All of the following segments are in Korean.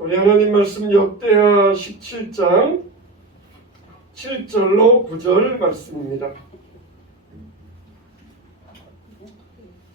우리 하나님 말씀 역대하 17장 7절로 9절 말씀입니다.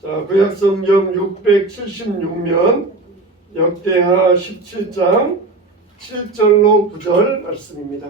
자, 구약성경 676면 역대하 17장 7절로 9절 말씀입니다.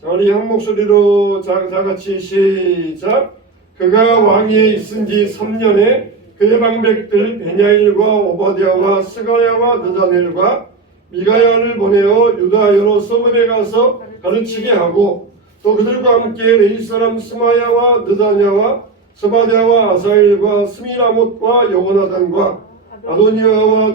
자, 우리 한 목소리로 다 같이 시작. 그가 왕위에 있은 지 3년에 그의 방백들 베냐일과 오바댜와 스가랴와 느다넬과 미가야를 보내어 유다 여러 성읍에 가서 가르치게 하고 또 그들과 함께 레위 사람 스마야와 느다냐와 스바랴와 아사일과 스미라못과 여호나단과 아도니아와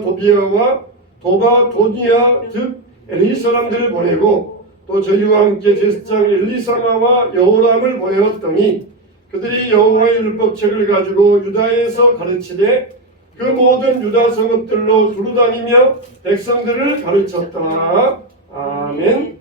도비아와 도바도니아 즉 엘리 사람들을 보내고 또 저희와 함께 제사장 엘리사마와 여호람을 보내었더니 그들이 여호와의 율법책을 가지고 유다에서 가르치되 그 모든 유다 성읍들로 두루다니며 백성들을 가르쳤다. 아멘.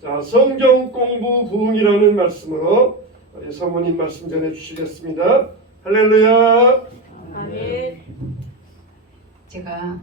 자, 성경 공부 부흥이라는 말씀으로 우리 사모님 말씀 전해 주시겠습니다. 할렐루야. 아멘. 제가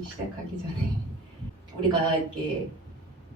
시작하기 전에 우리가 이렇게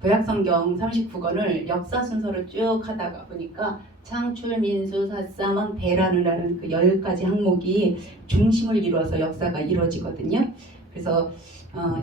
구약성경 39권을 역사 순서로 쭉 하다가 보니까 창출, 민수, 사사왕, 대란이라는 그 10가지 항목이 중심을 이루어서 역사가 이루어지거든요. 그래서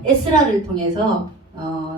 에스라를 통해서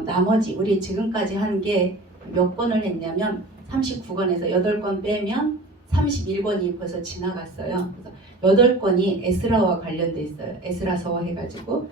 나머지 우리 지금까지 한 게 몇 권을 했냐면 39권에서 8권 빼면 31권이 벌써 지나갔어요. 그래서 8권이 에스라와 관련돼 있어요. 에스라서 해가지고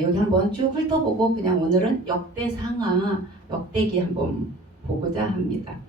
여기 한번 쭉 훑어보고 그냥 오늘은 역대상하, 역대기 한번 보고자 합니다.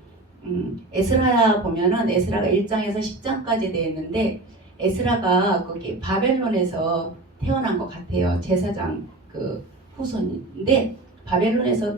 에스라 보면은 에스라가 1장에서 10장까지 되어 있는데 에스라가 거기 바벨론에서 태어난 것 같아요. 제사장 그 후손인데 바벨론에서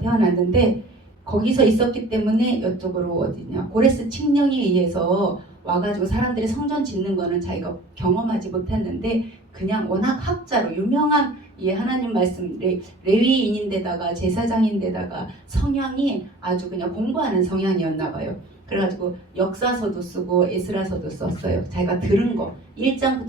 태어났는데 거기서 있었기 때문에 이쪽으로 어디냐 고레스 칙령에 의해서 와가지고 사람들이 성전 짓는 거는 자기가 경험하지 못했는데 그냥 워낙 학자로 유명한 하나님 말씀 레위인인데다가 제사장인데다가 성향이 아주 그냥 공부하는 성향이었나 봐요. 그래가지고 역사서도 쓰고 에스라서도 썼어요. 자기가 들은 거 1장부터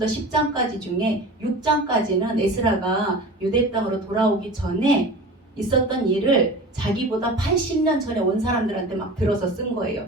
10장까지 중에 6장까지는 에스라가 유대 땅으로 돌아오기 전에 있었던 일을 자기보다 80년 전에 온 사람들한테 막 들어서 쓴 거예요.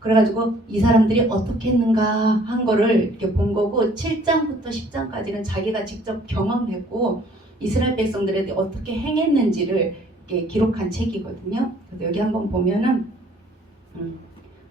그래가지고 이 사람들이 어떻게 했는가 한 거를 이렇게 본 거고 7장부터 10장까지는 자기가 직접 경험했고 이스라엘 백성들한테 어떻게 행했는지를 이렇게 기록한 책이거든요. 그래서 여기 한번 보면은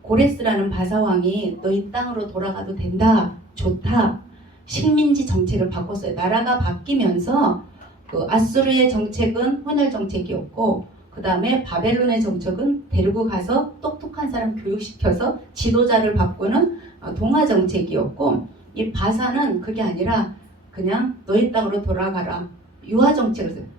고레스라는 바사왕이 너희 땅으로 돌아가도 된다, 좋다, 식민지 정책을 바꿨어요. 나라가 바뀌면서 그 아수르의 정책은 혼혈 정책이었고 그 다음에 바벨론의 정책은 데리고 가서 똑똑한 사람 교육시켜서 지도자를 바꾸는 동화 정책이었고 이 바사는 그게 아니라 그냥 너희 땅으로 돌아가라. 유화 정책을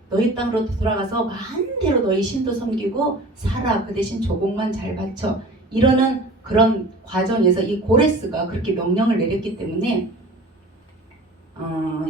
너희 땅으로 돌아가서 마음대로 너희 신도 섬기고 살아. 그 대신 조공만 잘 바쳐. 이러는 그런 과정에서 이 고레스가 그렇게 명령을 내렸기 때문에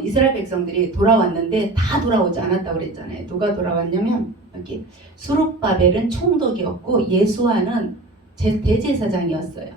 이스라엘 백성들이 돌아왔는데 다 돌아오지 않았다고 그랬잖아요. 누가 돌아왔냐면 여기 수룹바벨은 총독이었고 예수아는 대제사장이었어요.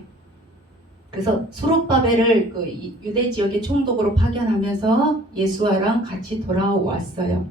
그래서 수룹바벨을 그 유대 지역의 총독으로 파견하면서 예수아랑 같이 돌아왔어요.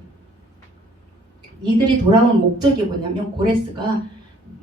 이들이 돌아온 목적이 뭐냐면 고레스가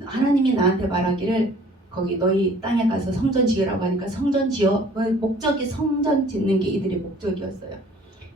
하나님이 나한테 말하기를 거기 너희 땅에 가서 성전 지으라고 하니까 성전 지어 목적이 성전 짓는 게 이들의 목적이었어요.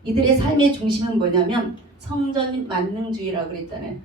이들의 삶의 중심은 뭐냐면 성전 만능주의라고 그랬잖아요.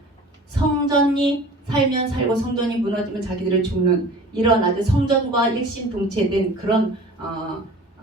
성전이 살면 살고 성전이 무너지면 자기들을 죽는 이런 아주 성전과 일심동체된 그런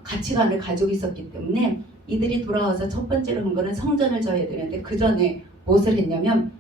가치관을 가지고 있었기 때문에 이들이 돌아와서 첫 번째로 한 거는 성전을 져야 되는데 그 전에 무엇을 했냐면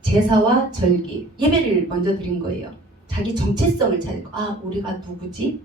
제사와 절기, 예배를 먼저 드린 거예요. 자기 정체성을 찾고 우리가 누구지?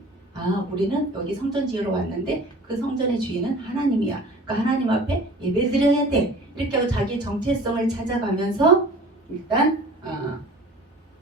우리는 여기 성전 지으러 왔는데 그 성전의 주인은 하나님이야. 그러니까 하나님 앞에 예배 드려야 돼. 이렇게 하고 자기 정체성을 찾아가면서 일단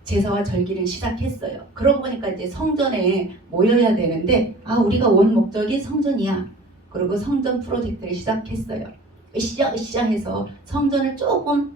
제사와 절기를 시작했어요. 그러고 보니까 이제 성전에 모여야 되는데 우리가 온 목적이 성전이야. 그리고 성전 프로젝트를 시작했어요. 으쌰으쌰해서 성전을 조금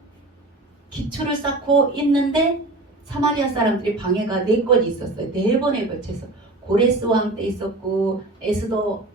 기초를 쌓고 있는데 사마리아 사람들이 방해가 4건이 있었어요. 4번에 걸쳐서 고레스 왕 때 있었고 에스더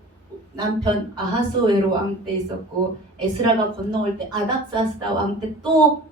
남편 아하스웨로 왕 때 있었고, 에스라가 건너올 때 아닥사스다 왕 때 또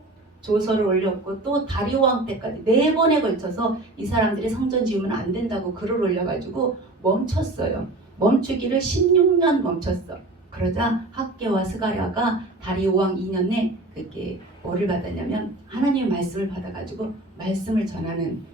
조서를 올렸고, 또 다리오 왕 때까지 4번에 걸쳐서 이 사람들이 성전 지으면 안 된다고 글을 올려가지고 멈췄어요. 멈추기를 16년 멈췄어. 그러자 학개와 스가랴가 다리오 왕 2년에 그게 뭐를 받았냐면 하나님의 말씀을 받아가지고 말씀을 전하는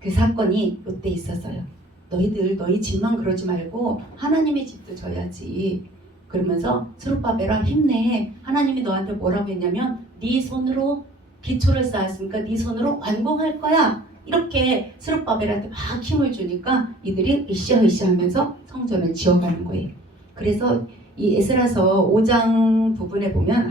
그 사건이 이때 있었어요. 너희들 너희 집만 그러지 말고 하나님의 집도 져야지. 그러면서 스룹바벨아 힘내. 하나님이 너한테 뭐라고 했냐면 네 손으로 기초를 쌓았으니까 네 손으로 완공할 거야. 이렇게 스룹바벨한테 막 힘을 주니까 이들이 으쌰으쌰 하면서 성전을 지어가는 거예요. 그래서 이 에스라서 5장 부분에 보면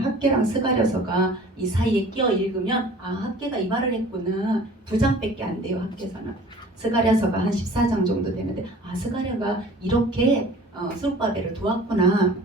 학개랑 스가랴서가 이 사이에 끼어 읽으면 아 학개가 이 말을 했구나. 2장밖에 안 돼요. 학개서는. 스가랴서가 한 14장 정도 되는데 아 스가랴가 이렇게 스룹바벨을 도왔구나.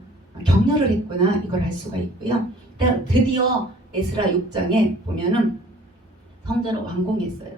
격려를 했구나. 이걸 알 수가 있고요. 드디어 에스라 6장에 보면은 성전을 완공했어요.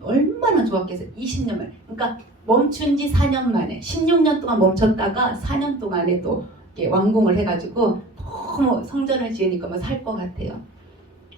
얼마나 좋았겠어요. 20년 만에. 그러니까 멈춘 지 4년 만에 16년 동안 멈췄다가 4년 동안에 또 완공을 해가지고 너무 성전을 지으니까 뭐 살 것 같아요.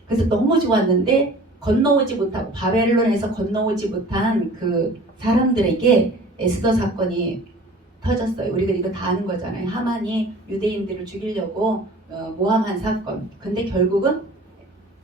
그래서 너무 좋았는데 건너오지 못하고 바벨론에서 건너오지 못한 그 사람들에게 에스더 사건이 터졌어요. 우리가 이거 다 아는 거잖아요. 하만이 유대인들을 죽이려고 모함한 사건. 근데 결국은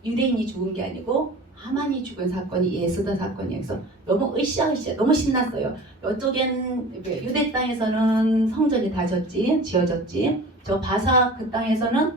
유대인이 죽은 게 아니고 하만이 죽은 사건이 에스더 사건이에요. 그래서 너무 으쌰으쌰 너무 신났어요. 이쪽엔 유대 땅에서는 성전이 다 지어졌지. 저 바사 그 땅에서는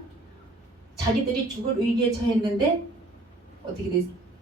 자기들이 죽을 위기에 처했는데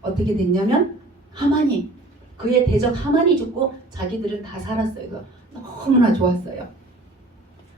어떻게 됐냐면 하만이 그의 대적 하만이 죽고 자기들은 다 살았어요. 그래서 너무나 좋았어요.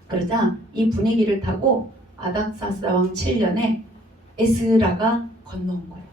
그러자 이 분위기를 타고 아닥사스 왕 7년에 에스라가 건너온 거예요.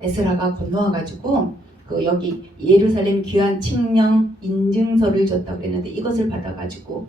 에스라가 건너와가지고 그 여기 예루살렘 귀한 칙령 인증서를 줬다고 그랬는데 이것을 받아가지고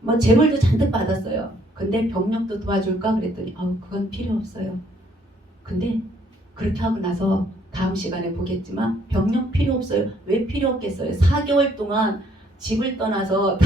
뭐 재물도 잔뜩 받았어요. 근데 병력도 도와줄까 그랬더니 그건 필요 없어요. 근데 그렇게 하고 나서 다음 시간에 보겠지만 병력 필요 없어요. 왜 필요 없겠어요? 4개월 동안 집을 떠나서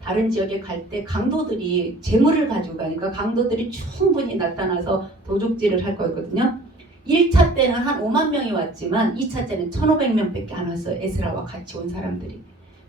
다른 지역에 갈 때 강도들이 재물을 가지고 가니까 강도들이 충분히 나타나서 도둑질을 할 거거든요. 1차 때는 한 5만 명이 왔지만 2차 때는 1,500명밖에 안 왔어요. 에스라와 같이 온 사람들이.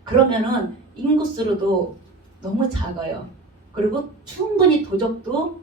그러면은 인구수로도 너무 작아요. 그리고 충분히 도적도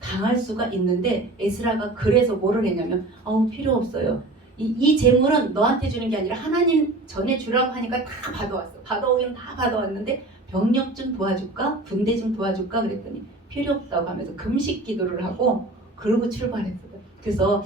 당할 수가 있는데 에스라가 그래서 뭐를 했냐면 필요 없어요. 이 재물은 너한테 주는 게 아니라 하나님 전에 주라고 하니까 다 받아왔어. 받아오긴 다 받아왔는데 병력 좀 도와줄까? 군대 좀 도와줄까? 그랬더니 필요 없다고 하면서 금식 기도를 하고 그러고 출발했어요. 그래서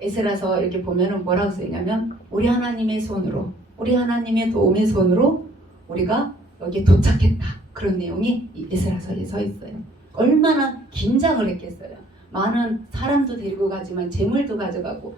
에스라서 이렇게 보면은 뭐라고 쓰냐면 우리 하나님의 손으로 우리 하나님의 도움의 손으로 우리가 여기에 도착했다. 그런 내용이 이 에스라서에 서 있어요. 얼마나 긴장을 했겠어요. 많은 사람도 데리고 가지만 재물도 가져가고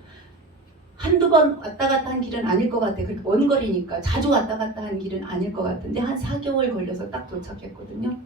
한두 번 왔다 갔다 한 길은 아닐 것 같아요. 그렇게 먼 거리니까 자주 왔다 갔다 한 길은 아닐 것 같은데 한 4개월 걸려서 딱 도착했거든요.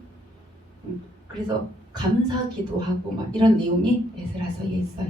그래서 감사 기도하고 막 이런 내용이 에스라서에 있어요.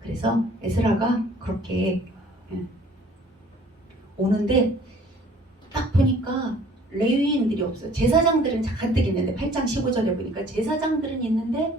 그래서 에스라가 그렇게 오는데 딱 보니까 레위인들이 없어요. 제사장들은 가득 있는데 8장 15절에 보니까 제사장들은 있는데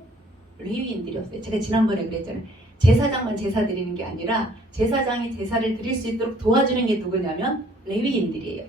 레위인들이 없어요. 제가 지난번에 그랬잖아요. 제사장만 제사 드리는 게 아니라 제사장이 제사를 드릴 수 있도록 도와주는 게 누구냐면 레위인들이에요.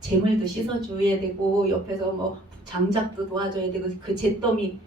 재물도 씻어줘야 되고 옆에서 뭐 장작도 도와줘야 되고 그 잿더미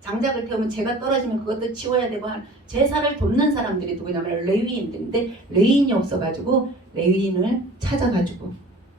장작을 태우면 재가 떨어지면 그것도 치워야 되고 제사를 돕는 사람들이 누구냐면 레위인들인데 레위인이 없어가지고 레위인을 찾아가지고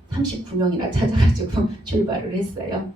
39명이나 찾아가지고 출발을 했어요.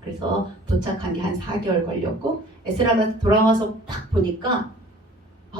그래서 도착한 게 한 4개월 걸렸고 에스라가 돌아와서 딱 보니까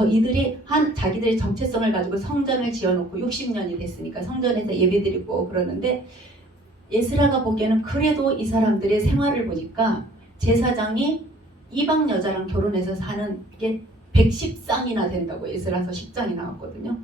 이들이 자기들의 정체성을 가지고 성전을 지어놓고 60년이 됐으니까 성전에서 예배드리고 그러는데 에스라가 보기에는 그래도 이 사람들의 생활을 보니까 제사장이 이방 여자랑 결혼해서 사는 게 110쌍이나 된다고 에스라서 10장이 나왔거든요.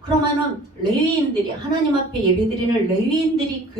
그러면은 레위인들이 하나님 앞에 예배드리는 레위인들이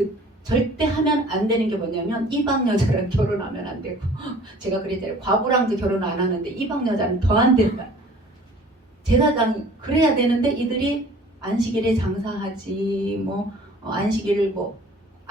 절대 하면 안 되는 게 뭐냐면 이방 여자랑 결혼하면 안 되고 제가 그랬잖아요. 과부랑도 결혼 안 하는데 이방 여자는 더 안 된다. 제사장이 그래야 되는데 이들이 안식일에 장사하지 안식일을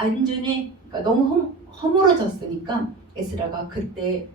안준이 그러니까 너무 허물어졌으니까 에스라가 그때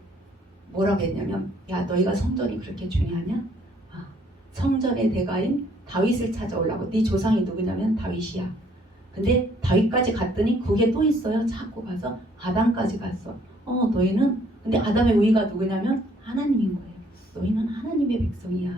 뭐라고 했냐면 야 너희가 성전이 그렇게 중요하냐? 성전의 대가인 다윗을 찾아오려고 네 조상이 누구냐면 다윗이야. 근데 다윗까지 갔더니 그게 또 있어요. 자꾸 가서 아담까지 갔어. 너희는 근데 아담의 우위가 누구냐면 하나님인 거예요. 너희는 하나님의 백성이야.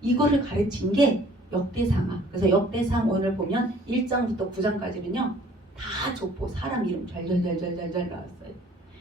이거를 가르친 게 역대상하. 그래서 역대상 오늘 보면 1장부터 9장까지는요. 다 족보 사람 이름 잘잘잘잘잘 나왔어요.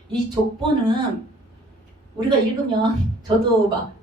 이 족보는 우리가 읽으면 저도 막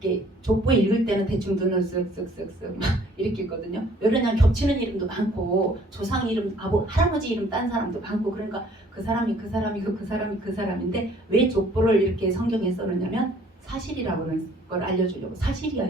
이렇게 족보 읽을 때는 대충 눈을 쓱쓱쓱쓱 막 이렇게 읽거든요. 왜냐면 겹치는 이름도 많고 조상 이름, 할아버지 이름 딴 사람도 많고 그러니까 그 사람이 그 사람이고 그 사람이 그 사람인데 왜 족보를 이렇게 성경에 써놓냐면 사실이라고는 걸 알려주려고 사실이야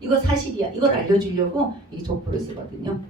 이거 사실이야 이걸 알려주려고 이 족보를 쓰거든요.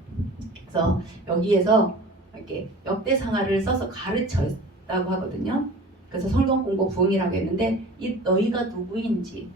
그래서 여기에서 이렇게 역대상하를 써서 가르쳤다고 하거든요. 그래서 성경 공부 부흥이라고 했는데 이 너희가 누구인지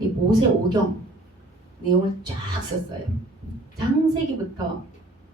이 모세 오경 내용을 쫙 썼어요. 창세기부터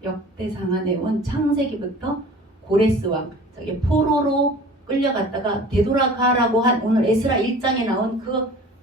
역대상하 내용은 창세기부터 고레스 왕 저기 포로로 끌려갔다가 되돌아가라고 한 오늘 에스라 1장에 나온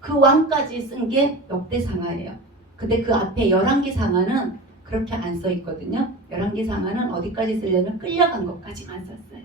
그 왕까지 쓴 게 역대상하예요. 근데 그 앞에 열왕기상하는 그렇게 안 써 있거든요. 열왕기상하는 어디까지 쓰려면 끌려간 것까지만 썼어요.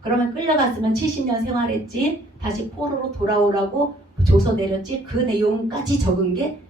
그러면 끌려갔으면 70년 생활했지 다시 포로로 돌아오라고 조서 내렸지 그 내용까지 적은 게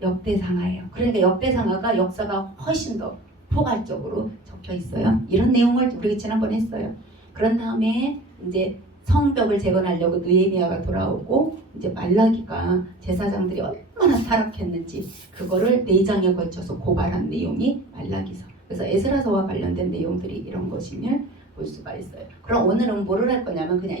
역대상하예요. 그러니까 역대상하가 역사가 훨씬 더 포괄적으로 적혀 있어요. 이런 내용을 우리가 지난번에 했어요. 그런 다음에 이제 성벽을 재건하려고 느헤미야가 돌아오고 이제 말라기가 제사장들이 얼마나 타락했는지 그거를 4장에 걸쳐서 고발한 내용이 말라기서. 그래서 에스라서와 관련된 내용들이 이런 것임을 볼 수가 있어요. 그럼 오늘은 뭐를 할 거냐면 그냥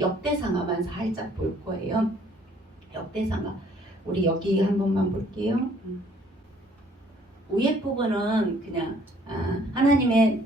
역대상하만 살짝 볼 거예요. 역대상하. 우리 여기 한 번만 볼게요. 위에 부분은 그냥 하나님의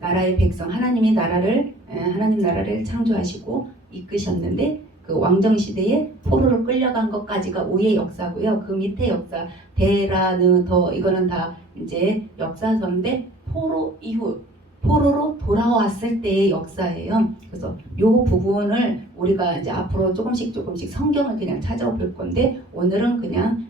나라의 백성, 하나님 나라를 창조하시고 이끄셨는데 그 왕정 시대에 포로로 끌려간 것까지가 위의 역사고요. 그 밑에 역사 데라느 더 이거는 다 이제 역사서인데 포로 이후 포로로 돌아왔을 때의 역사예요. 그래서 이 부분을 우리가 이제 앞으로 조금씩 성경을 그냥 찾아볼 건데 오늘은 그냥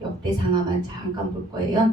역대상하만 잠깐 볼 거예요.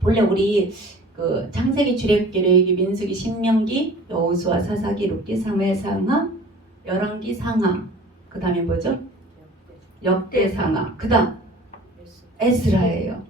본래 우리 그 창세기, 출애굽기, 레위기, 민수기, 신명기, 여호수아, 사사기, 룻기, 사무엘상하, 열왕기 상하. 그 다음에 뭐죠? 역대상하. 그 다음 에스라예요.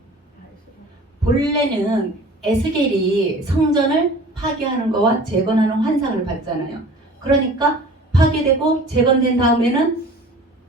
본래는 에스겔이 성전을 파괴하는 거와 재건하는 환상을 봤잖아요. 그러니까 파괴되고 재건된 다음에는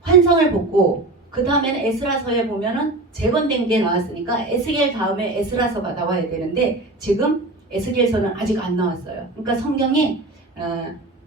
환상을 보고 그 다음에는 에스라서에 보면은 재건된 게 나왔으니까 에스겔 다음에 에스라서가 나와야 되는데 지금 에스겔서는 아직 안 나왔어요. 그러니까 성경이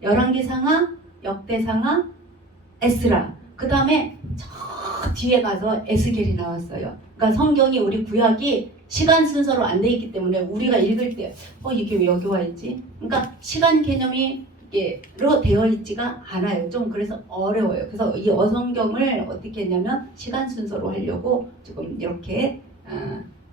열왕기상하, 역대상하, 에스라 그 다음에 저 뒤에 가서 에스겔이 나왔어요. 그러니까 성경이 우리 구약이 시간 순서로 안 돼 있기 때문에 우리가 읽을 때 이게 왜 여기 와 있지? 그러니까 시간 개념이 로 되어 있지가 않아요. 좀 그래서 어려워요. 그래서 이 어성경을 어떻게 했냐면 시간 순서로 하려고 지금 이렇게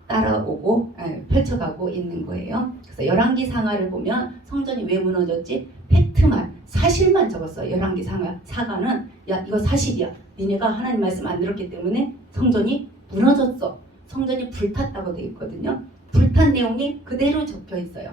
따라오고 펼쳐가고 있는 거예요. 그래서 열왕기 상하를 보면 성전이 왜 무너졌지? 팩트만 사실만 적었어요. 열왕기 사가는 야 이거 사실이야. 니네가 하나님 말씀 안 들었기 때문에 성전이 무너졌어. 성전이 불탔다고 되어 있거든요. 불탄 내용이 그대로 적혀 있어요.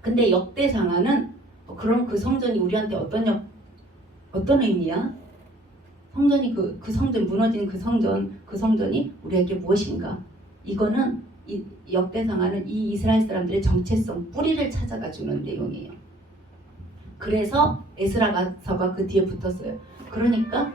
근데 역대상하는 그럼 그 성전이 우리한테 어떤 의미야? 성전이 그 성전 무너진 그 성전이 우리에게 무엇인가? 이거는 이 역대상하는 이 이스라엘 사람들의 정체성 뿌리를 찾아가 주는 내용이에요. 그래서 에스라서가 그 뒤에 붙었어요. 그러니까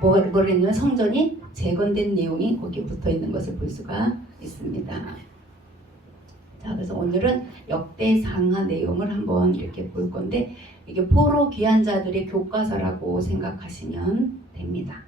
뭐를 했냐면 성전이 재건된 내용이 거기에 붙어 있는 것을 볼 수가 있습니다. 자, 그래서 오늘은 역대상하 내용을 한번 이렇게 볼 건데 이게 포로 귀한 자들의 교과서라고 생각하시면 됩니다.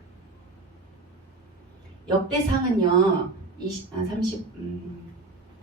역대상은요,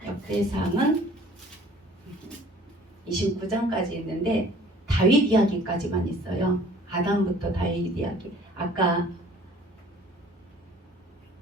역대상은 29장까지 있는데 다윗 이야기까지만 있어요. 아담부터 다윗 이야기. 아까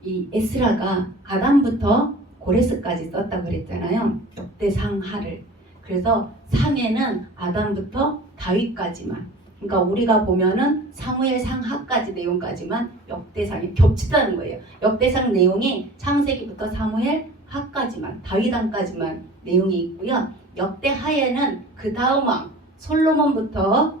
이 에스라가 아담부터 고레스까지 썼다고 그랬잖아요. 역대상하를. 그래서 상에는 아담부터 다윗까지만, 그러니까 우리가 보면은 사무엘상 하까지 내용까지만 역대상이 겹치다는 거예요. 역대상 내용이 창세기부터 사무엘 하까지만, 다윗왕까지만 내용이 있고요. 역대 하에는 그 다음 왕 솔로몬부터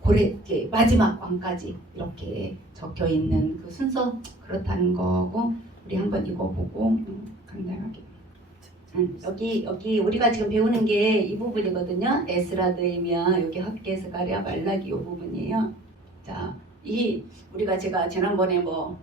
고레 마지막 왕까지 이렇게 적혀 있는 그 순서 그렇다는 거고, 우리 한번 이거 보고 간단하게. 여기 우리가 지금 배우는 게 이 부분이거든요. 에스라 느헤미야, 여기 학개 스가랴 말라기 이 부분이에요. 자, 이 우리가 제가 지난번에 이거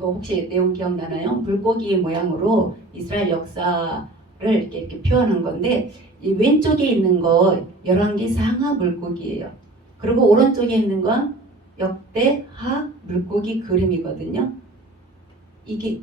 혹시 내용 기억나나요? 물고기 모양으로 이스라엘 역사를 이렇게 표현한 건데, 이 왼쪽에 있는 거 열왕기 상하 물고기예요. 그리고 오른쪽에 있는 건 역대하 물고기 그림이거든요. 이게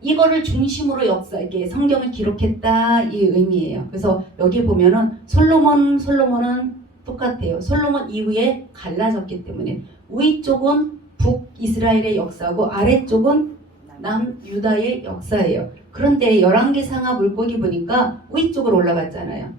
이거를 중심으로 이게 성경을 기록했다 이 의미예요. 그래서 여기 보면은 솔로몬은 똑같아요. 솔로몬 이후에 갈라졌기 때문에 위쪽은 북이스라엘의 역사고 아래쪽은 남유다의 역사예요. 그런데 열왕기 상하 물고기 보니까 위쪽으로 올라갔잖아요.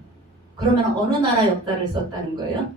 그러면 어느 나라 역사를 썼다는 거예요?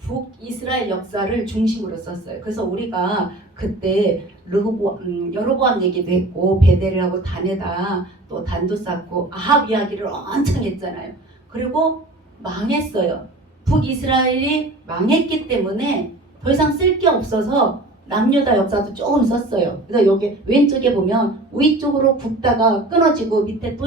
북이스라엘 역사를 중심으로 썼어요. 그래서 우리가 그때 여로보암 얘기도 했고, 베델하고 단에다 또 단도 쌓고 아합 이야기를 엄청 했잖아요. 그리고 망했어요. 북이스라엘이 망했기 때문에 더 이상 쓸 게 없어서 남유다 역사도 조금 썼어요. 그래서 여기 왼쪽에 보면 위쪽으로 굽다가 끊어지고 밑에 또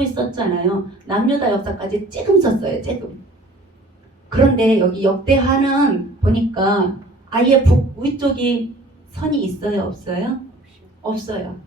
있었잖아요. 남유다 역사까지 조금 썼어요. 조금. 그런데 여기 역대하는 보니까 아예 위쪽이 선이 있어요? 없어요? 없어요.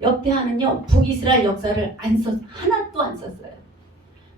역대하는요, 북이스라엘 역사를 하나도 안 썼어요.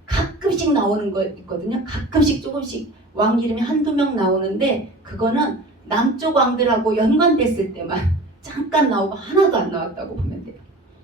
가끔씩 나오는 거 있거든요. 가끔씩 조금씩 왕 이름이 한두 명 나오는데, 그거는 남쪽 왕들하고 연관됐을 때만 잠깐 나오고 하나도 안 나왔다고 보면 돼요.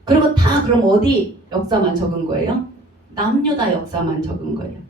그리고 다 그럼 어디 역사만 적은 거예요? 남유다 역사만 적은 거예요.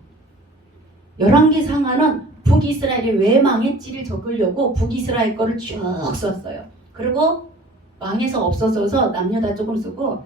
열왕기 상하는 북이스라엘이 왜 망했지를 적으려고 북이스라엘 거를 쭉 썼어요. 그리고 망해서 없어져서 남유다 조금 쓰고,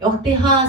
역대하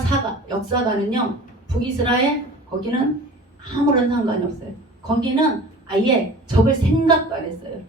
역사가는요, 북이스라엘 거기는 아무런 상관이 없어요. 거기는 아예 적을 생각도 안 했어요.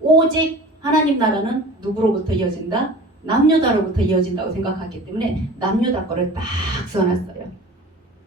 오직 하나님 나라는 누구로부터 이어진다? 남유다로부터 이어진다고 생각했기 때문에 남유다 거를 딱 써놨어요.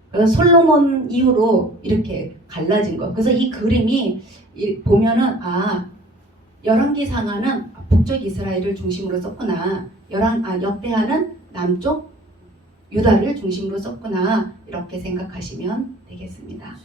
그래서 솔로몬 이후로 이렇게 갈라진 거. 그래서 이 그림이 보면은 열왕기 상하는 북쪽 이스라엘을 중심으로 썼구나. 역대하는 남쪽 유다를 중심으로 썼구나. 이렇게 생각하시면 되겠습니다.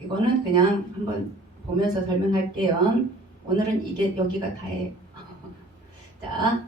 이거는 그냥 한번 보면서 설명할게요. 오늘은 여기가 다예요. 자,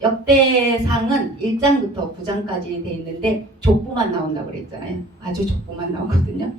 역대상은 1장부터 9장까지 돼 있는데 족보만 나온다고 그랬잖아요. 아주 족보만 나오거든요.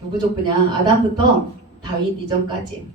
누구 족보냐? 아담부터 다윗 이전까지.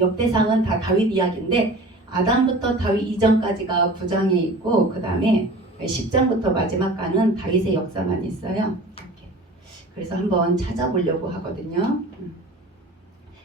역대상은 다 다윗 이야기인데 아담부터 다윗 이전까지가 9장에 있고, 그 다음에 10장부터 마지막까지는 다윗의 역사만 있어요. 이렇게. 그래서 한번 찾아보려고 하거든요.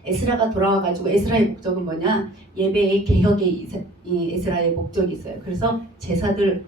에스라가 돌아와가지고, 에스라의 목적은 뭐냐? 예배의 개혁의 에스라의 목적이 있어요. 그래서 제사를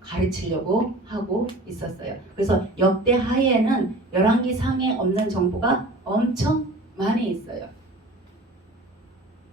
가르치려고 하고 있었어요. 그래서 역대 하에는 열왕기 상에 없는 정보가 엄청 많이 있어요.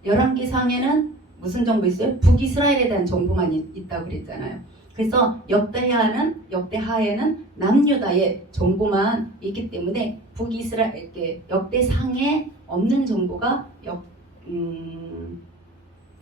열왕기 상에는 무슨 정보 있어요? 북이스라엘에 대한 정보만 있다고 그랬잖아요. 그래서 역대하에는 남유다의 정보만 있기 때문에 북이스라엘 역대상에 없는 정보가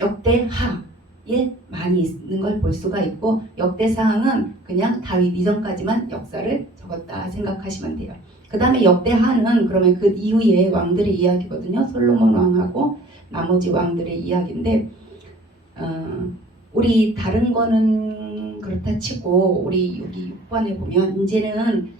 역대하에 많이 있는 걸 볼 수가 있고, 역대상은 그냥 다윗 이전까지만 역사를 적었다 생각하시면 돼요. 그 다음에 역대하는 그러면 그 이후의 왕들의 이야기거든요. 솔로몬 왕하고 나머지 왕들의 이야기인데, 우리 다른 거는 그렇다 치고 우리 여기 6번에 보면 이제는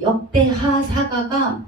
역대하 사가가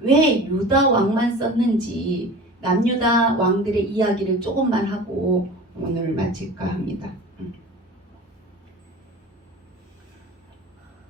왜 유다 왕만 썼는지 남유다 왕들의 이야기를 조금만 하고 오늘 마칠까 합니다.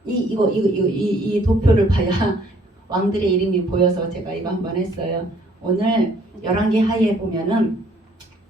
이 도표를 봐야 왕들의 이름이 보여서 제가 이거 한번 했어요. 오늘 열왕기 하에 보면은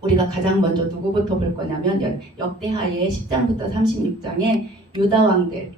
우리가 가장 먼저 누구부터 볼 거냐면 역대하의 10장부터 36장에 유다 왕들의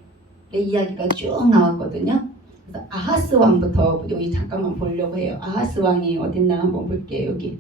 이야기가 쭉 나왔거든요. 그래서 아하스 왕부터 여기 잠깐만 보려고 해요. 아하스 왕이 어딨나 한번 볼게요. 여기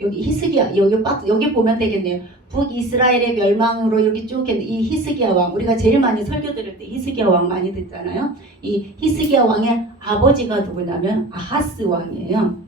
히스기야, 여기 보면 되겠네요. 북이스라엘의 멸망으로 여기 쭉 이 히스기야 왕, 우리가 제일 많이 설교 들을 때 히스기야 왕 많이 듣잖아요. 이 히스기야 왕의 아버지가 누구냐면 아하스 왕이에요.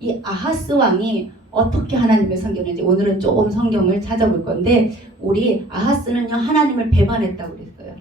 이 아하스 왕이 어떻게 하나님을 섬겼는지 오늘은 조금 성경을 찾아볼 건데, 우리 아하스는요 하나님을 배반했다고 그랬어요.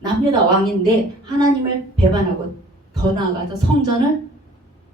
남유다 왕인데 하나님을 배반하고 더 나아가서 성전을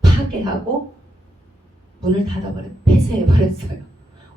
파괴하고 문을 폐쇄해버렸어요.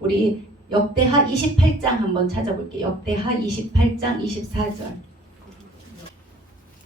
우리 역대하 28장 한번 찾아볼게요. 역대하 28장 24절.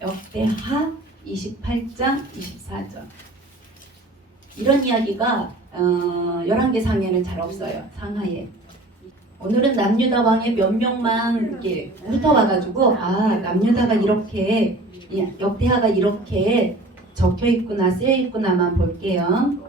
역대하 28장 24절. 이런 이야기가 열왕기상에는 잘 없어요. 상하에. 오늘은 남유다 왕의 몇 명만 이렇게 훑어와가지고 남유다가 이렇게, 역대하가 이렇게 적혀있구나, 쓰여있구나만 볼게요.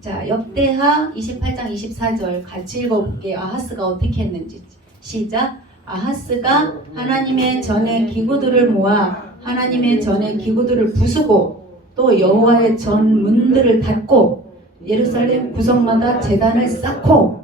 자, 역대하 28장 24절 같이 읽어볼게요. 아하스가 어떻게 했는지. 시작. 아하스가 하나님의 전에 기구들을 모아 하나님의 전에 기구들을 부수고 또 여호와의 전 문들을 닫고 예루살렘 구석마다 제단을 쌓고,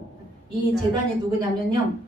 이 제단이 누구냐면요,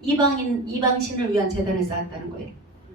이방신을 위한 제단을 쌓았다는 거예요.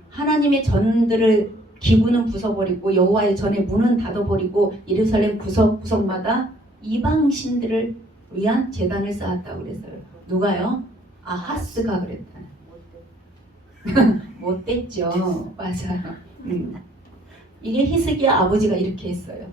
하나님의 전들을 기구는 부숴버리고 여호와의 전의 문은 닫아버리고 예루살렘 구석마다 이방신들을 위한 제단을 쌓았다고 그랬어요. 누가요? 아하스가 그랬다. 못됐죠. 맞아요. 이게 히스기야 아버지가 이렇게 했어요.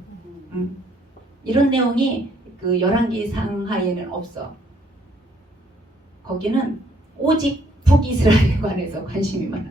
이런 내용이 그 열왕기상하에는 없어. 거기는 오직 북이스라엘에 관해서 관심이 많아.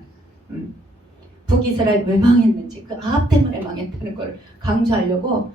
북이스라엘 왜 망했는지, 그 아합 때문에 망했다는 걸 강조하려고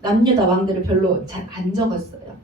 남유다 왕들을 별로 잘 안 적었어요.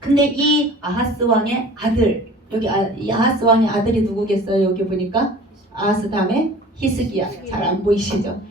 근데 이 아하스 왕의 아들, 여기 이 아하스 왕의 아들이 누구겠어요? 여기 보니까 아하스 다음에 히스기야. 잘 안 보이시죠?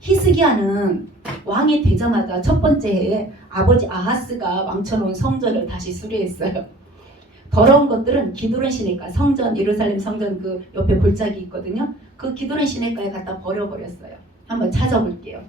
히스기야는 왕이 되자마자 첫 번째 해에 아버지 아하스가 망쳐놓은 성전을 다시 수리했어요. 더러운 것들은 기드론 시내가, 성전, 예루살렘 성전 그 옆에 골짜기 있거든요. 그 기드론 시내가에 갖다 버려버렸어요. 한번 찾아볼게요.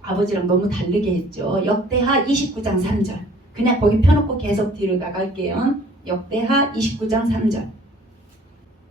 아버지랑 너무 다르게 했죠. 역대하 29장 3절. 그냥 거기 펴놓고 계속 뒤로 나갈게요. 역대하 29장 3절.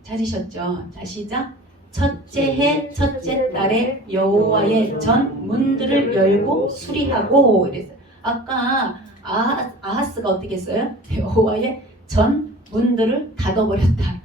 찾으셨죠? 자, 시작. 첫째 해 첫째 달에 여호와의 전 문들을 열고 수리하고 이랬어요. 아까 아하스가 어떻게 했어요? 여호와의 전 문들을 닫아버렸다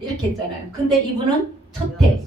이렇게 했잖아요. 근데 이분은 첫해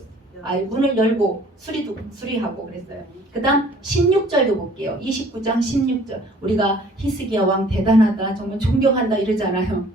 문을 열고 수리하고 그랬어요. 그 다음 16절도 볼게요. 29장 16절. 우리가 히스기야 왕 대단하다, 정말 존경한다 이러잖아요.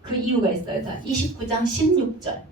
그 이유가 있어요. 자, 29장 16절.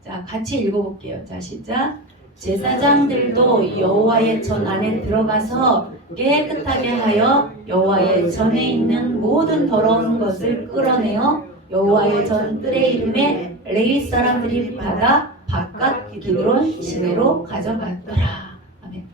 자, 같이 읽어볼게요. 자, 시작. 제사장들도 여호와의 전 안에 들어가서 깨끗하게 하여 여호와의 전에 있는 모든 더러운 것을 끌어내어 여호와의 전 뜰의 이름에 레위 사람들이 받아 바깥 기드론 시내로 가져갔더라. 아멘.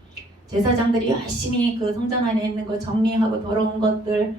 제사장들이 열심히 그 성전 안에 있는 거 정리하고 더러운 것들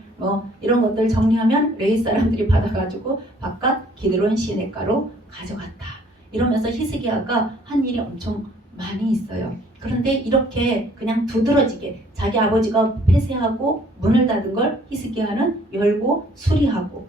이런 것들 정리하면 레위 사람들이 받아가지고 바깥 기드론 시내가로 가져갔다. 이러면서 히스기야가 한 일이 엄청 많이 있어요. 그런데 이렇게 그냥 두드러지게 자기 아버지가 폐쇄하고 문을 닫은 걸 히스기야는 열고 수리하고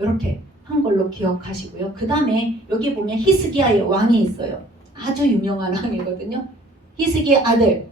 이렇게 한 걸로 기억하시고요. 그 다음에 여기 보면 히스기야의 왕이 있어요. 아주 유명한 왕이거든요. 히스기야 아들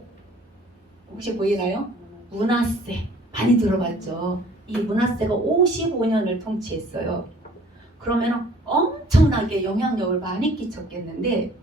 혹시 보이나요? 므낫세. 많이 들어봤죠. 이 므낫세가 55년을 통치했어요. 그러면 엄청나게 영향력을 많이 끼쳤겠는데,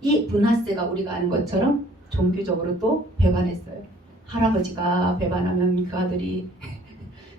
이 므낫세가 우리가 아는 것처럼 종교적으로 또 배반했어요. 할아버지가 배반하면 그 아들이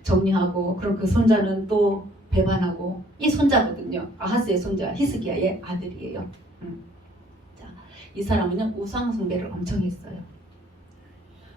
정리하고, 그럼 그 손자는 또 배반하고, 이 손자거든요. 아하스의 손자 히스기야의 아들이에요. 자, 이 사람은 우상 숭배를 엄청 했어요.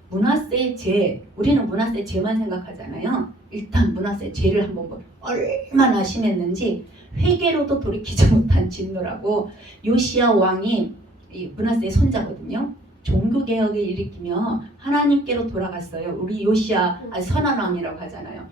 므낫세의 죄, 우리는 므낫세의 죄만 생각하잖아요. 일단 므낫세의 죄를 한번 보면 얼마나 심했는지, 회개로도 돌이키지 못한 진노라고. 요시야 왕이 이 므낫세의 손자거든요. 종교 개혁을 일으키며 하나님께로 돌아갔어요. 우리 요시야 선한 왕이라고 하잖아요.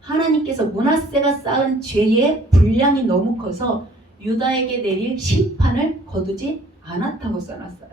하나님께서 므낫세가 쌓은 죄의 분량이 너무 커서 유다에게 내릴 심판을 거두지 않았다고 써놨어요.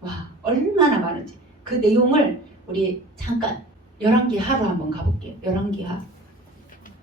와, 얼마나 많은지. 그 내용을 우리 잠깐 열왕기하로 한번 가볼게요. 열왕기하.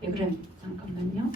예, 그럼 잠깐만요.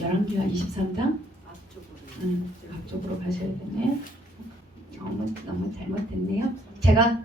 열왕기하 23장. 앞쪽으로 가셔야겠네요. 너무 잘못했네요. 제가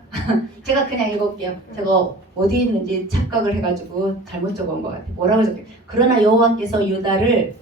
그냥 읽을게요. 제가 어디 있는지 착각을 해가지고 잘못 적은 것 같아요. 뭐라고 적혀요? 그러나 여호와께서 유다를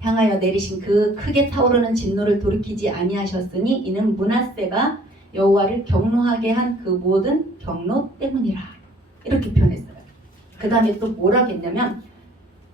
향하여 내리신 그 크게 타오르는 진노를 돌이키지 아니하셨으니 이는 므낫세가 여호와를 경노하게 한 그 모든 경노 때문이라. 이렇게 표현했어요. 그 다음에 또 뭐라고 했냐면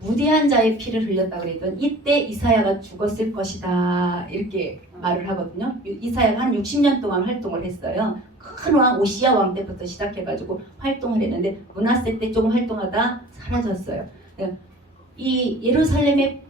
무대한 자의 피를 흘렸다 그랬던 이때 이사야가 죽었을 것이다 이렇게 말을 하거든요. 이사야가 한 60년 동안 활동을 했어요. 큰 왕 오시야 왕 때부터 시작해가지고 활동을 했는데 므낫세 때 조금 활동하다 사라졌어요. 이 예루살렘의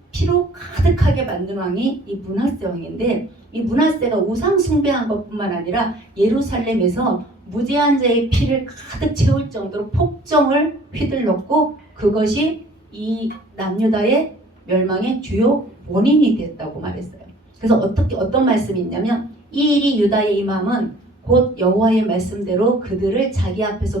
피로 가득하게 만든 왕이 이 므낫세 왕인데 이 므낫세가 우상 숭배한 것뿐만 아니라 예루살렘에서 무죄한 자의 피를 가득 채울 정도로 폭정을 휘둘렀고 그것이 이 남유다의 멸망의 주요 원인이 됐다고 말했어요. 그래서 어떤 말씀이 있냐면 이 일이 유다의 임함은 곧 여호와의 말씀대로 그들을 자기 앞에서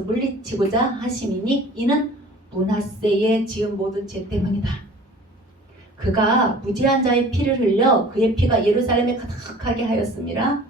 물리치고자 하심이니 이는 므낫세의 지은 모든 죄 때문이다. 그가 무지한 자의 피를 흘려 그의 피가 예루살렘에 가득하게 하였음이라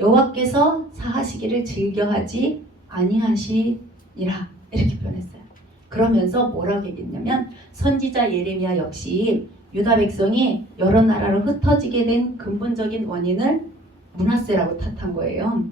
여호와께서 사하시기를 즐겨하지 아니하시니라 이렇게 표현했어요. 그러면서 뭐라고 얘기했냐면 선지자 예레미야 역시 유다 백성이 여러 나라로 흩어지게 된 근본적인 원인을 므낫세라고 탓한 거예요.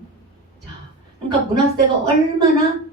자, 그러니까 므낫세가 얼마나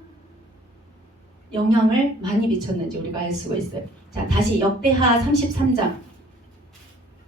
영향을 많이 미쳤는지 우리가 알 수가 있어요. 자, 다시 역대하 33장.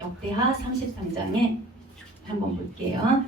역대하 33장에 한번 볼게요.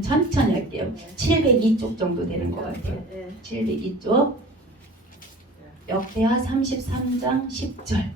천천히 할게요. 702쪽 정도 되는 것 같아요. 702쪽. 역대하 33장 10절.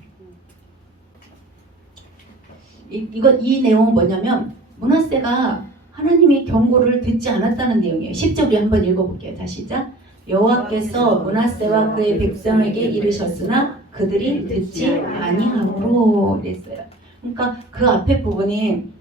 이 내용은 뭐냐면 므낫세가 하나님의 경고를 듣지 않았다는 내용이에요. 10절 우리 한번 읽어볼게요. 자, 시작. 여호와께서 므낫세와 그의 백성에게 이르셨으나 그들이 듣지 아니하므로 이랬어요. 그러니까 그 앞에 부분이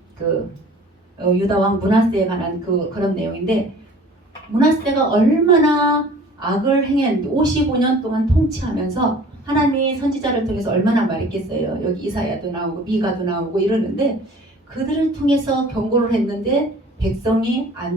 유다 왕 므낫세에 관한 그런 내용인데 므낫세가 얼마나 악을 행했는데 55년 동안 통치하면서 하나님이 선지자를 통해서 얼마나 말했겠어요. 여기 이사야도 나오고 미가도 나오고 이러는데 그들을 통해서 경고를 했는데 백성이 안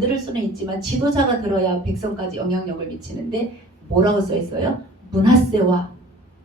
들을 수는 있지만 지도자가 들어야 백성까지 영향력을 미치는데 뭐라고 써 있어요? 므낫세와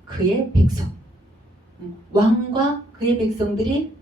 그의 백성, 왕과 그의 백성들이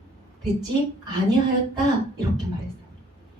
듣지 아니하였다 이렇게 말했어요.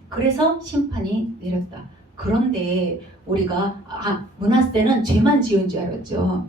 그래서 심판이 내렸다. 그런데 우리가 므낫세는 죄만 지은 줄 알았죠.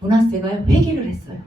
므낫세가 회개를 했어요.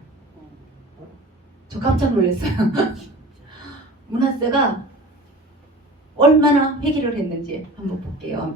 저 깜짝 놀랐어요. 므낫세가 얼마나 회개를 했는지 한번 볼게요.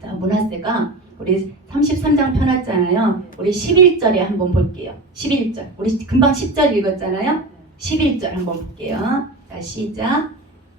자, 므낫세가 우리 33장 펴놨잖아요. 우리 11절에 한번 볼게요. 11절. 우리 금방 10절 읽었잖아요. 11절 한번 볼게요. 자, 시작.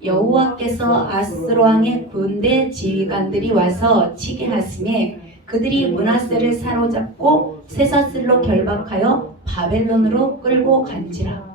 여호와께서 아스로 왕의 군대 지휘관들이 와서 치게 하심에 그들이 므낫세를 사로잡고 쇠사슬로 결박하여 바벨론으로 끌고 간지라.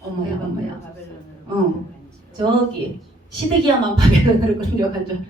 어머야. 저기 시드기야만 바벨론으로 끌려간 줄,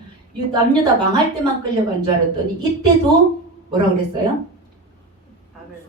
남유다 망할 때만 끌려간 줄 알았더니 이때도 뭐라고 그랬어요?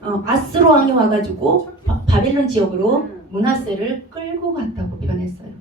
아스로 왕이 와가지고 바벨론 지역으로 므낫세를 끌고 갔다고 표현했어요.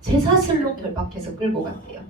쇠사슬로 결박해서 끌고 갔대요.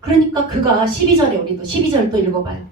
그러니까 그가 12절에 우리도 12절 또 읽어봐요.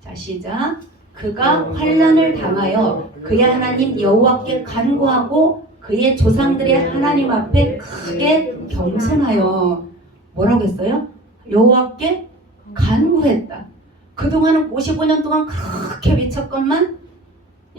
자, 시작. 그가 환난을 당하여 그의 하나님 여호와께 간구하고 그의 조상들의 하나님 앞에 크게 겸손하여 뭐라고 했어요? 여호와께 간구했다. 그동안은 55년 동안 그렇게 미쳤건만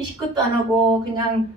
시끝도 안 하고 그냥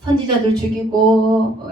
선지자들 죽이고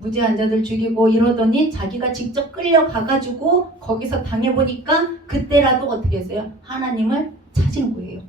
무죄한 자들 죽이고 이러더니 자기가 직접 끌려가가지고 거기서 당해보니까 그때라도 어떻게 했어요? 하나님을 찾은 거예요.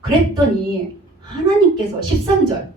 그랬더니 하나님께서 13절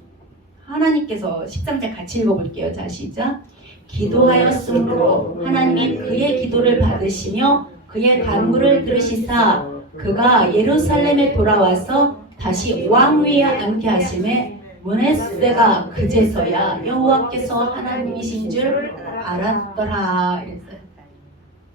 하나님께서 13절 같이 읽어볼게요. 자 시작. 기도하였으므로 하나님이 그의 기도를 받으시며 그의 간구를 들으시사 그가 예루살렘에 돌아와서 다시 왕위에 앉게 하심에 므낫세가 그제서야 여호와께서 하나님이신 줄 알았더라. 이랬어요.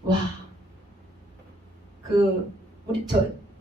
와, 우리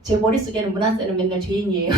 제 머릿속에는 므낫세는 맨날 죄인이에요.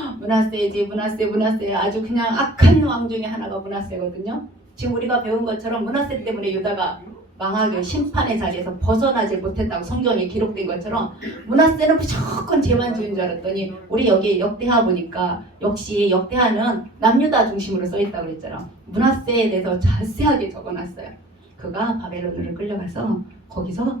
므낫세 아주 그냥 악한 왕 중에 하나가 므낫세거든요. 지금 우리가 배운 것처럼 므낫세 때문에 유다가 망하게 심판의 자리에서 벗어나질 못했다고 성경에 기록된 것처럼 므낫세는 무조건 죄만 지은 줄 알았더니 우리 여기 역대하 보니까 역시 역대하는 남유다 중심으로 써있다고 그랬잖아. 므낫세에 대해서 자세하게 적어놨어요. 그가 바벨론으로 끌려가서 거기서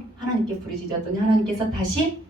하나님께 부르짖었더니 하나님께서 다시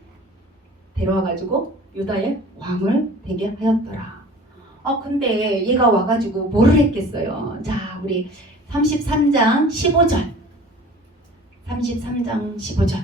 데려와가지고 유다의 왕을 되게 하였더라. 근데 얘가 와가지고 뭐를 했겠어요? 자, 우리 33장 15절. 33장 15절.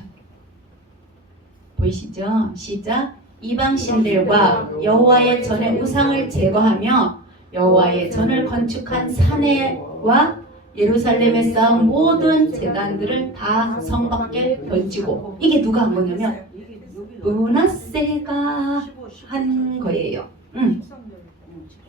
보이시죠? 시작. 이방신들과 여호와의 전에 우상을 제거하며 여호와의 전을 건축한 사내와 예루살렘에 쌓은 모든 제단들을 다 성 밖에 던지고, 이게 누가 한 거냐면 므낫세가 한 거예요.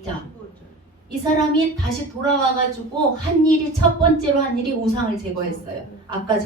자, 이 사람이 다시 돌아와가지고 한 일이, 첫 번째로 한 일이 우상을 제거했어요. 아까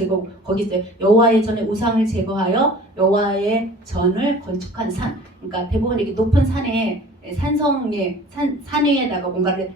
거기 있어요. 여호와의 전에 우상을 제거하여 여호와의 전을 건축한 산. 그러니까 대부분 이렇게 높은 산에, 산성에, 산 위에다가 뭔가를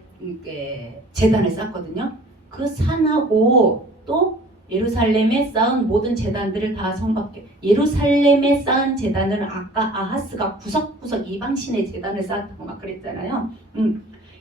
제단을 쌓거든요. 그 산하고 또 예루살렘에 쌓은 모든 제단들을 다 성 밖에, 예루살렘에 쌓은 제단은 아까 아하스가 구석구석 이방신의 제단을 쌓았다고 막 그랬잖아요.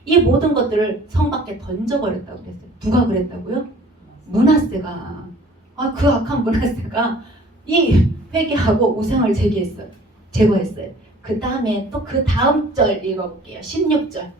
이 모든 것들을 성 밖에 던져버렸다고 그랬어요. 누가 그랬다고요? 므낫세가. 그 악한 므낫세가 이 회개하고 우상을 제거했어요. 그 다음에 또 그 다음 절 읽어볼게요. 16절.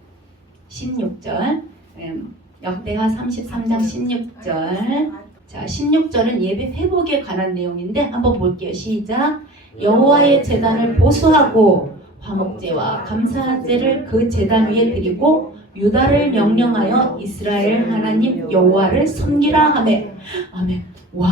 역대하 33장 16절. 자, 16절은 예배 회복에 관한 내용인데 한번 볼게요. 시작. 여호와의 제단을 보수하고 화목제와 감사제를 그 제단 위에 드리고 유다를 명령하여 이스라엘 하나님 여호와를 섬기라 하매. 아멘. 와,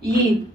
이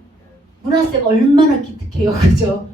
므낫세가 얼마나 기특해요, 그죠?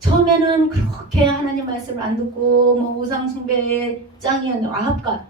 처음에는 그렇게 하나님 말씀을 안 듣고 뭐 우상 숭배의 짱이었는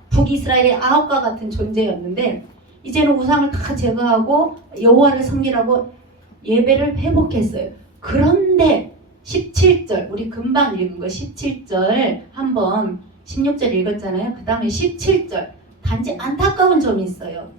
북이스라엘의 아합과 같은 존재였는데, 이제는 우상을 다 제거하고 여호와를 섬기라고 예배를 회복했어요. 그런데 17절, 우리 금방 읽은 거 17절 한번 16절 읽었잖아요. 그 다음에 17절, 단지 안타까운 점이 있어요.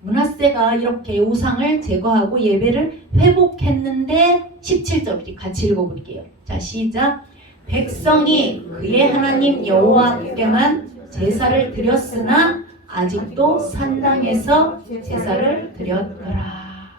므낫세가 이렇게 우상을 제거하고 예배를 회복했는데 17절 우리 같이 읽어볼게요. 자, 시작. 백성이 그의 하나님 여호와께만 제사를 드렸으나 아직도 산당에서 제사를 드렸더라.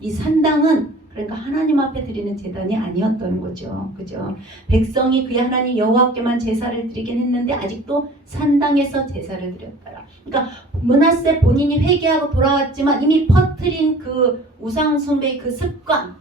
이 산당은 그러니까 하나님 앞에 드리는 제단이 아니었던 거죠. 그죠? 백성이 그의 하나님 여호와께만 제사를 드리긴 했는데 아직도 산당에서 제사를 드렸더라. 그러니까 므낫세 본인이 회개하고 돌아왔지만 이미 퍼뜨린 그 우상 숭배의 그 습관,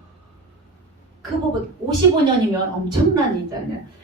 그 부분 55년이면 엄청난 일이잖아요.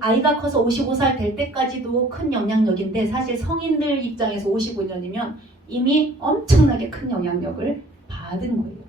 아이가 커서 55살 될 때까지도 큰 영향력인데 사실 성인들 입장에서 55년이면 이미 엄청나게 큰 영향력을 받은 거예요.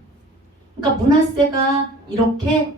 그러니까 므낫세가 이렇게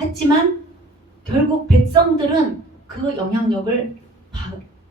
했지만 결국 백성들은 그 영향력을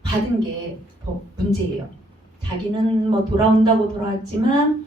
받은 게 더 문제예요. 자기는 뭐 돌아온다고 돌아왔지만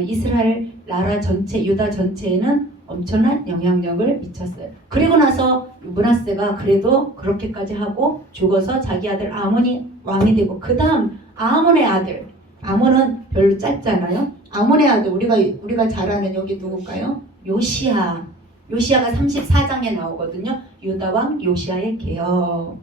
이스라엘 나라 전체, 유다 전체에는 엄청난 영향력을 미쳤어요. 그리고 나서 므낫세가 그래도 그렇게까지 하고 죽어서 자기 아들 아몬이 왕이 되고, 그 다음 아몬의 아들, 아몬은 별로 짧잖아요. 아몬의 아들, 우리가 잘 아는 여기 누굴까요? 요시야가 34장에 나오거든요. 유다 왕 요시야의 개혁.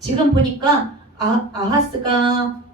지금 보니까 아하스가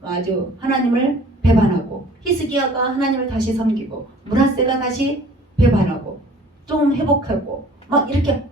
아주 하나님을 배반하고, 히스기야가 하나님을 다시 섬기고, 므낫세가 다시 배반하고 좀 회복하고 막 이렇게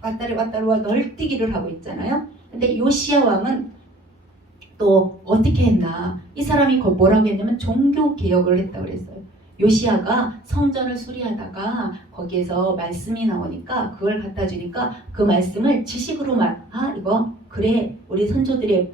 왔다리 널뛰기를 하고 있잖아요. 근데 요시야 왕은 또 어떻게 했나? 이 사람이 뭐라고 했냐면 종교 개혁을 했다고 그랬어요. 요시야가 성전을 수리하다가 거기에서 말씀이 나오니까 그걸 갖다 주니까 그 말씀을 지식으로만 이거 그래 우리 선조들이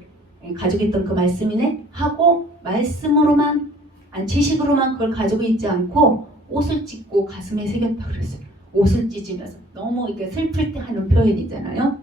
가지고 있던 그 말씀이네 하고 말씀으로만 지식으로만 그걸 가지고 있지 않고 옷을 찢고 가슴에 새겼다고 그랬어요. 옷을 찢으면서 너무 이렇게 슬플 때 하는 표현이잖아요.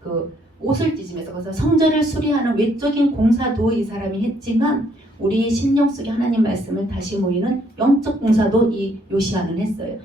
그 옷을 찢으면서 그래서 성전을 수리하는 외적인 공사도 이 사람이 했지만 우리 심령 속에 하나님 말씀을 다시 모이는 영적 공사도 이 요시야는 했어요.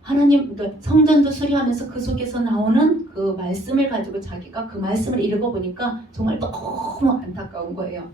하나님 그러니까 성전도 수리하면서 그 속에서 나오는 그 말씀을 가지고 자기가 그 말씀을 읽어보니까 정말 너무 안타까운 거예요.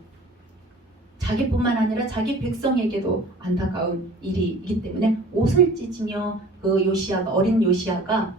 자기뿐만 아니라 자기 백성에게도 안타까운 일이기 때문에 옷을 찢으며 그 요시야가 어린 요시야가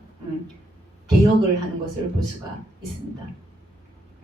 개혁을 하는 것을 볼 수가 있습니다.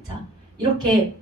자, 이렇게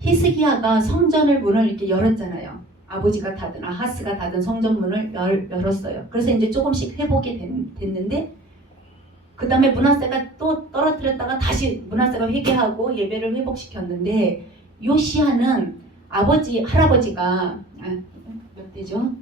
히스기야가 성전을 문을 이렇게 열었잖아요. 아버지가 닫은 아하스가 닫은 성전 문을 열었어요. 그래서 이제 조금씩 회복이 됐는데 그 다음에 므낫세가 또 떨어뜨렸다가 다시 므낫세가 회개하고 예배를 회복시켰는데 요시야는 할아버지가 몇 대죠?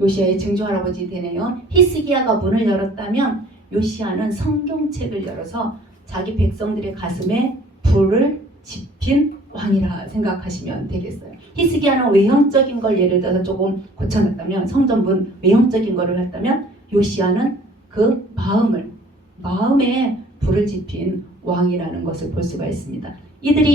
요시야의 증조 할아버지 되네요. 히스기야가 문을 열었다면 요시야는 성경책을 열어서 자기 백성들의 가슴에 불을 지핀 왕이라 생각하시면 되겠어요. 히스기야는 외형적인 걸 예를 들어서 조금 고쳐놨다면 성전문 외형적인 거를 했다면 요시야는 그 마음에 불을 지핀 왕이라는 것을 볼 수가 있습니다. 이들이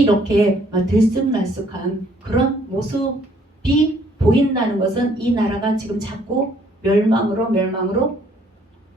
이렇게 들쑥날쑥한 그런 모습이 보인다는 것은 이 나라가 지금 자꾸 멸망으로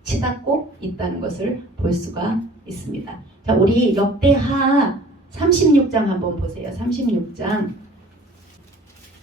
치닫고 있다는 것을 볼 수가 있습니다. 자, 우리 역대하 36장 한번 보세요. 36장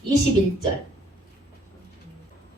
21절.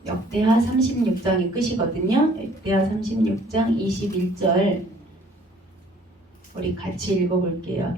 역대하 36장이 끝이거든요. 역대하 36장 21절 우리 같이 읽어볼게요.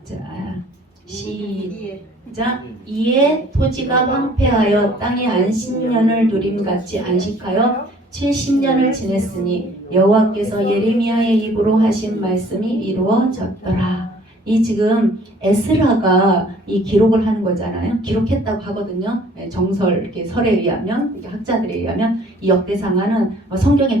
자, 시작. 이에 토지가 황폐하여 땅에 안식년을 누림같이 안식하여 70년을 지냈으니 여호와께서 예레미야의 입으로 하신 말씀이 이루어졌더라. 이 지금 에스라가 이 기록을 하는 거잖아요. 기록했다고 하거든요. 정설 이렇게 설에 의하면 이렇게 학자들에 의하면 이 역대상하는 성경에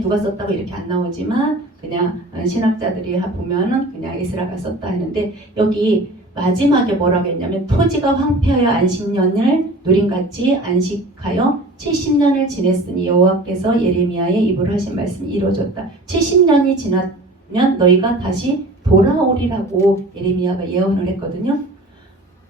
누가 썼다고 이렇게 안 나오지만 그냥 신학자들이 보면은 그냥 에스라가 썼다 하는데 여기 마지막에 뭐라고 했냐면 토지가 황폐하여 안식년을 누림같이 안식하여 70년을 지냈으니 여호와께서 예레미야의 입으로 하신 말씀이 이루어졌다. 70년이 지나면 너희가 다시 돌아오리라고 예레미야가 예언을 했거든요.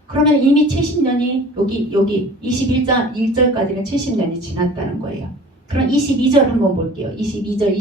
그러면 이미 70년이 여기 21장 1절까지는 70년이 지났다는 거예요. 그럼 22절 한번 볼게요. 22절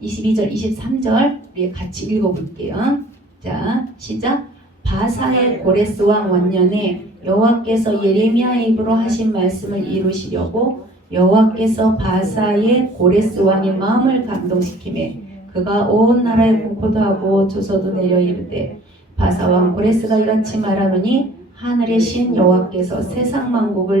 23절 우리 같이 읽어볼게요. 자, 시작. 바사의 고레스 왕 원년에 여호와께서 예레미야의 입으로 하신 말씀을 이루시려고 여호와께서 바사의 고레스 왕의 마음을 감동시키매 그가 온 나라에 공포도 하고 조서도 내려 이르되 바사 왕 고레스가 이같이 말하노니 하늘의 신 여호와께서 세상 만국을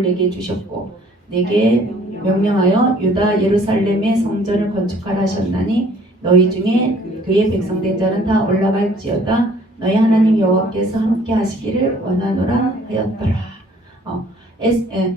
내게 주셨고 내게 명령하여 유다 예루살렘의 성전을 건축하라 하셨나니 너희 중에 그의 백성된 자는 다 올라갈지어다 너희 하나님 여호와께서 함께 하시기를 원하노라 하였더라.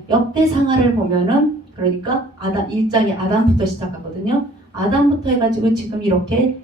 역대상하를 보면은 그러니까 1장에 아담부터 시작하거든요. 아담부터 해가지고 지금 이렇게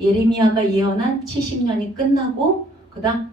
예레미야가 예언한 70년이 끝나고 그다음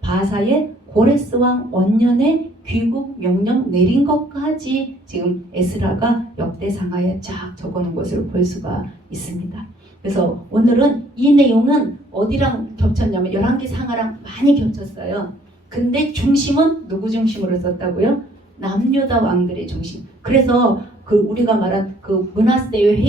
바사의 고레스 왕 원년에 귀국 명령 내린 것까지 지금 에스라가 역대상하에 쫙 적어놓은 것을 볼 수가 있습니다. 그래서 오늘은 이 내용은 어디랑 겹쳤냐면 11개 상하랑 많이 겹쳤어요. 근데 중심은 누구 중심으로 썼다고요? 남유다 왕들의 중심. 그래서 그 우리가 말한 그 므낫세의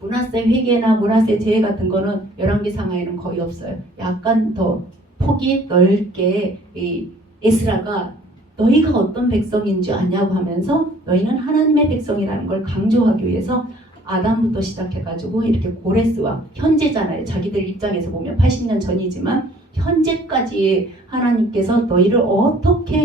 회개나 므낫세 제회 같은 거는 11개 상하에는 거의 없어요. 약간 더 폭이 넓게 이 에스라가 너희가 어떤 백성인 줄 아냐고 하면서 너희는 하나님의 백성이라는 걸 강조하기 위해서 아담부터 시작해가지고 이렇게 고레스와 현재잖아요. 자기들 입장에서 보면 80년 전이지만 현재까지 하나님께서 너희를 어떻게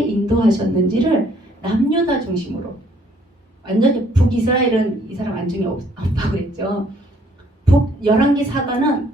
인도하셨는지를 남유다 중심으로 완전히 북이스라엘은 이 사람 안중에 없다고 그랬죠. 북 11개 사가는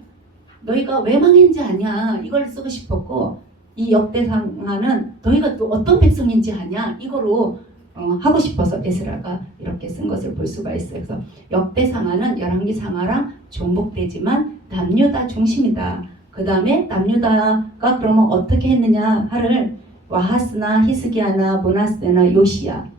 너희가 왜 망했는지 아냐 이걸 쓰고 싶었고 이 역대상하는 너희가 또 어떤 백성인지 아냐 이거로 하고 싶어서 에스라가 이렇게 쓴 것을 볼 수가 있어요. 그래서 역대상하는 열왕기 상하랑 종목되지만 남유다 중심이다. 그 다음에 남유다가 그러면 어떻게 했느냐 하를 와하스나 히스기야나 모나스나 요시야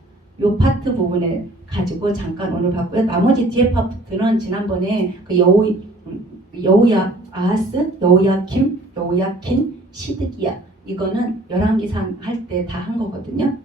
요 파트 부분을 가지고 잠깐 오늘 봤고요. 나머지 뒤에 파트는 지난번에 그 여우야 아하스, 여우야킴, 여우야킨, 시드기야 이거는 열왕기상 할 때 다 한 거거든요.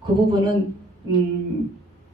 그 부분은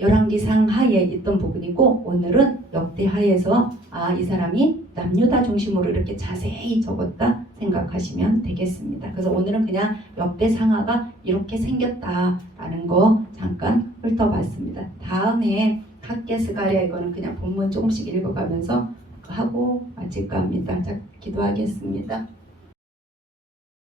열왕기상 하에 있던 부분이고 오늘은 역대하에서 이 사람이 남유다 중심으로 이렇게 자세히 적었다 생각하시면 되겠습니다. 그래서 오늘은 그냥 역대상하가 이렇게 생겼다라는 거 잠깐 훑어봤습니다. 다음에 학개스가랴 이거는 그냥 본문 조금씩 읽어가면서 하고 마칠까 합니다. 자, 기도하겠습니다.